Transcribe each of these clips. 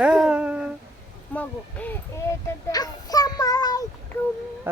Tata. মাগো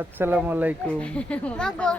আসসালামু আলাইকুম। মাগো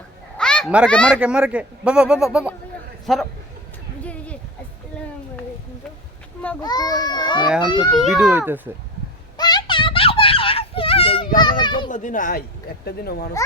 মারকে বাবা সারো। আসসালামু আলাইকুম মাগো এখন তো ভিডিও হইতেছে। গানের জন্য দিন আই একটা দিনও মানুষ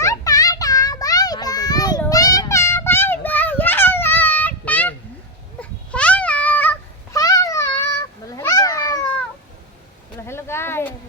hello hello guys.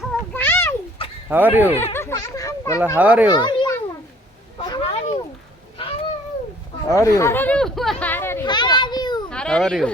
Hello guys. How are you? Well, how are you? How are you? How are you?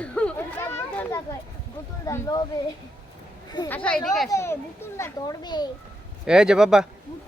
এই যে বাবা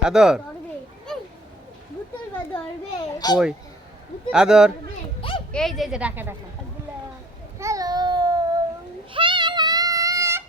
আদর কই আদর এই যে ডাকা hello hello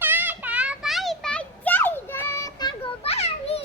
tata bye bye যাই না কাগো বাড়ি